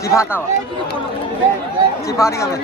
Cipata. Cipari kami.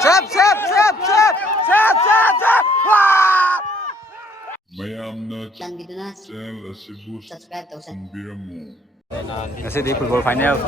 Sep. Wah! Dan gitu na subscribe daw sa Kasi di football final.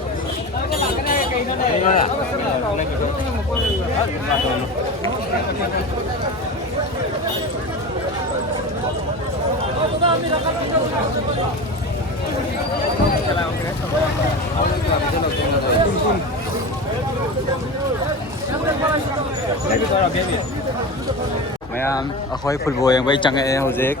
Mayam akhoi football yang bai chang e hojek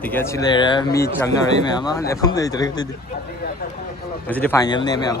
ticket chile mi chang na rai mayam le phum nei tare ti masih di final ne mayam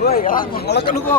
woi kalau kan ko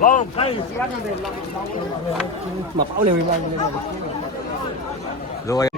Long kai siang de mà bảo liều đi rồi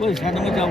ôi sao nó mới trâu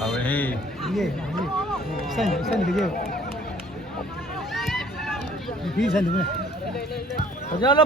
Awei.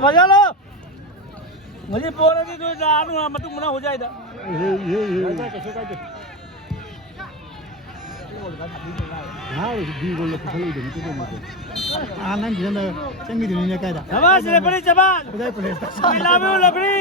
भजा लो मुझे बोल रही तो जानू मत मना हो जाएगा हाँ भी बोल तो सही दिन तो मत आना जिन चंगी दिन ने कहदा शाबाश रे बड़ी शाबाश उधर पड़े मिला में लबड़ी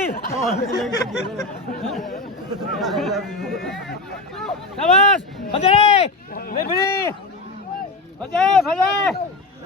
शाबाश भजा रे लबड़ी भजा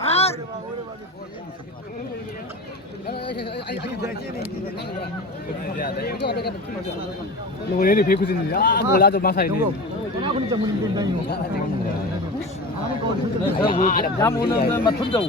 हां लोग ये भी कुछ नहीं यार बोला तो मासा ही नहीं जाम उन्होंने मत सुन जाओ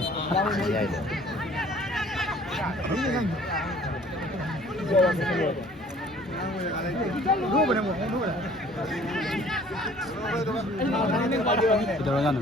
इधर जाना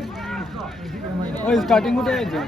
और स्टार्टिंग में इधर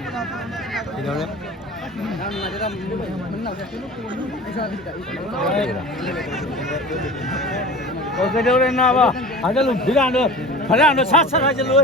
ओके दे रे ना बा आजा लो बिगान दो फलान दो साथ साथ आजा लो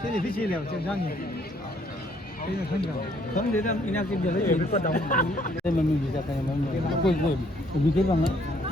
चलिए पीछे ले चल जानी हम दे दम इना के जले ये को दाऊ मम्मी भी जाता है मम्मी कोई भी के बंग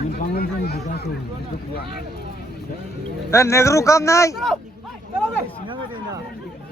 ये बंगन से दिखा तो ए नेगरू काम नहीं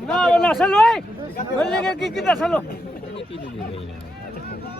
ना वो ना चलो बोलने के कितना चलो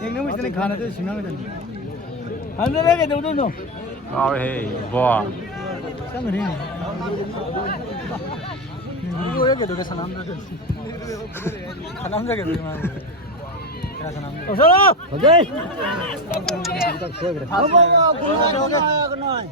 एक नंबर से खाना तो सिंगा में अंदर है के दो दो Awei, boa. संग रे वो ये के दो के सलाम दे सलाम दे के तेरा सलाम ओ चलो ओके अब गुना हो गया नहीं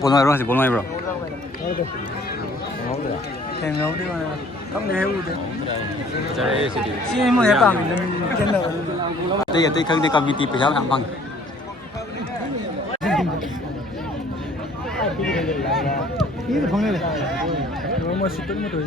Bolmai bro, sih bolmai bro. Thèm nấu đi mà không để hưu đấy. Cari sini. Sini mau ya kami kan dah. Tapi khang ni kami tipe jalan ambang. Ini tu panggil. Kalau mau situ mau tu.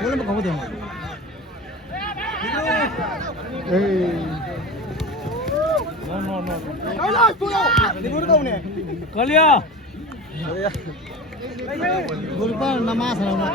Boleh mau kamu tengok. No. Alah, pulo. Di mana kau ni? Kalia. Gulpa nama sana.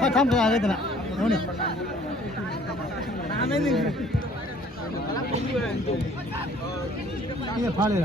Kau tham kau agak tu nak. Mana? Nama ni. Ini apa le?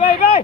Ibai.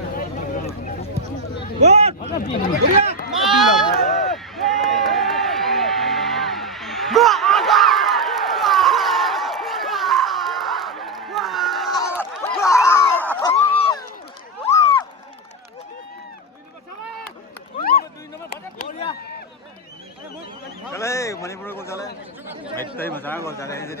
चले इधर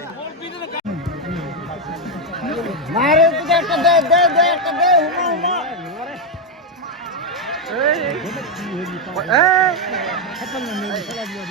मारे तुझे दे हुमा खत्म नहीं चला दिया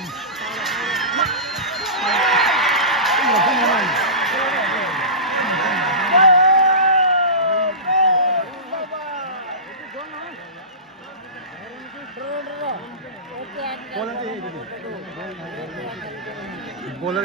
bowler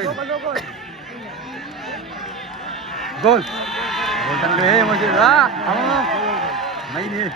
गोल golden गए मुझे नहीं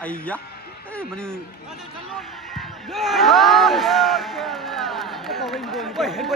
अय्या मनी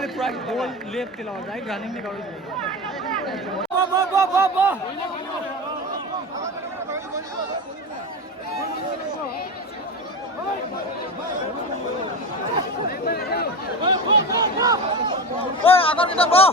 पूरा गोल लेफ्ट के लगा राइट रनिंग में करो agar kita bro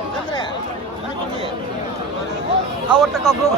kau dari awak tak bro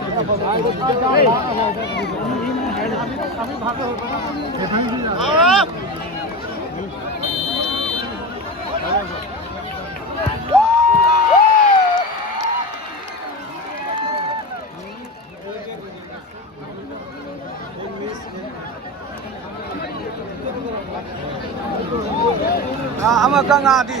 ama kang adi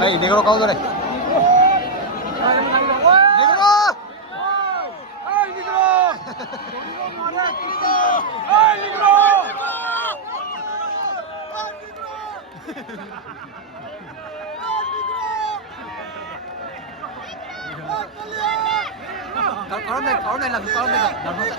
hey negro kau deh negro hey negro hey negro Kalau này làm sao đây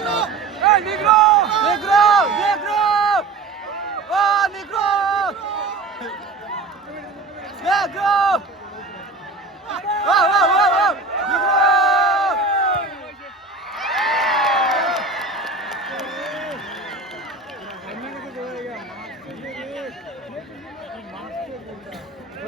là hey negro negro negro oh negro negro wow wow wow wow negro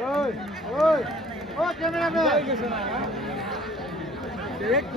oi oi oh cameraman direct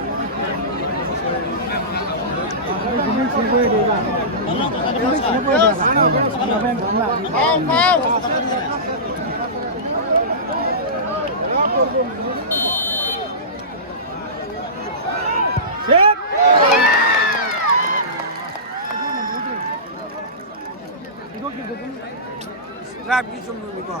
Grab di sumber ni kau.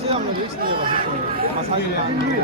Siapa nak list dia bah? Masalah ni.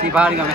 Si pari kami.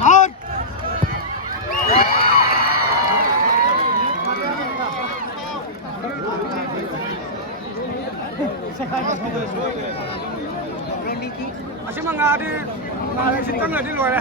Out! असे मग आधी शिकताना दिल वाला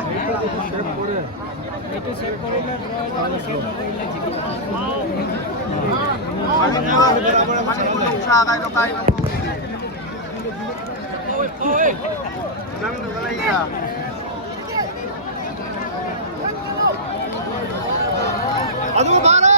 Aduh, baru.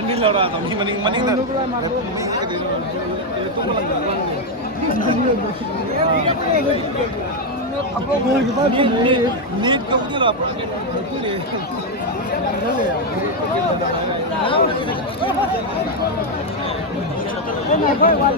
Ini lora tapi maning dah. Need kau tu lah.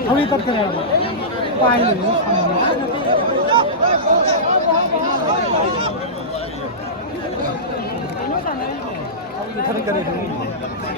थोड़ी तक करेगा पानी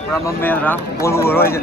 Berapa merah, bolu aja.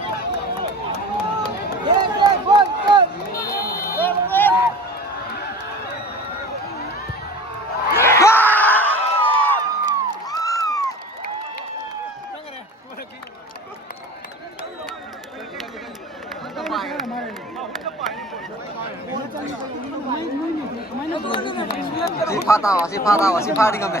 Si Patawa, si Padi kami.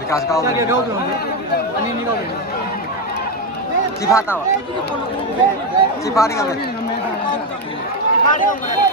Vikas kau. Si Patawa. Si Padi kami.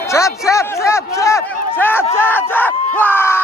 Sep. Wah!